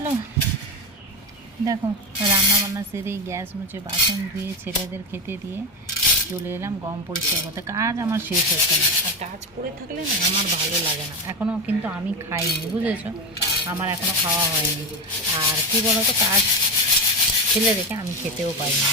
চলো দেখো রান্না বান্না সেরে গ্যাস মুছে বাসন ধুয়ে ছেলেদের খেতে দিয়ে চলে এলাম গম পরিষ্কার করতে। কাজ আমার শেষ হচ্ছে না, আর কাজ করে থাকলে না আমার ভালো লাগে না। এখনও কিন্তু আমি খাইনি, বুঝেছ, আমার এখনও খাওয়া হয়নি। আর কী বলো তো, কাজ ফেলে রেখে আমি খেতেও পারি না।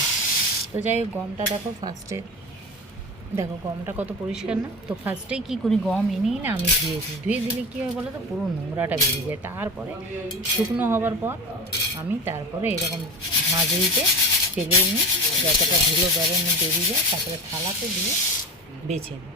তো যাই হোক, গমটা দেখো ফার্স্টে, দেখো গমটা কত পরিষ্কার না। তো ফার্স্টেই কী করি, গম এনেই না আমি ধুয়ে দিলে কী হয় বলো তো, পুরো নোংরাটা বেরিয়ে যায়। তারপরে শুকনো হবার পর আমি তারপরে এরকম ঝাঁঝরিতে ফেলে নিই, যতটা ধুলো বেরোনো বেরিয়ে যায়। তারপরে থালাতে দিয়ে বেছে নিই।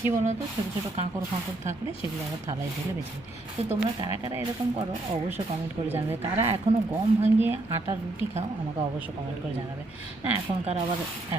কী বলো তো, ছোটো ছোটো কাঁকড় ফাঁকড় থাকলে সেগুলো আবার থালায় ঢেলে বেছে নিই। তো তোমরা কারা কারা এরকম করো অবশ্যই কমেন্ট করে জানাবে। কারা এখনও গম ভাঙিয়ে আটার রুটি খাও আমাকে অবশ্যই কমেন্ট করে জানাবে। না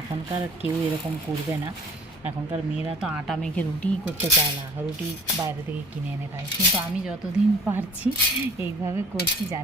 এখনকার কেউ এরকম করবে না। এখনকার মেয়েরা তো আটা মেখে রুটিই করতে চায় না, রুটি বাইরে থেকে কিনে এনে খায়। কিন্তু আমি যতদিন পারছি এইভাবে করছি, জানি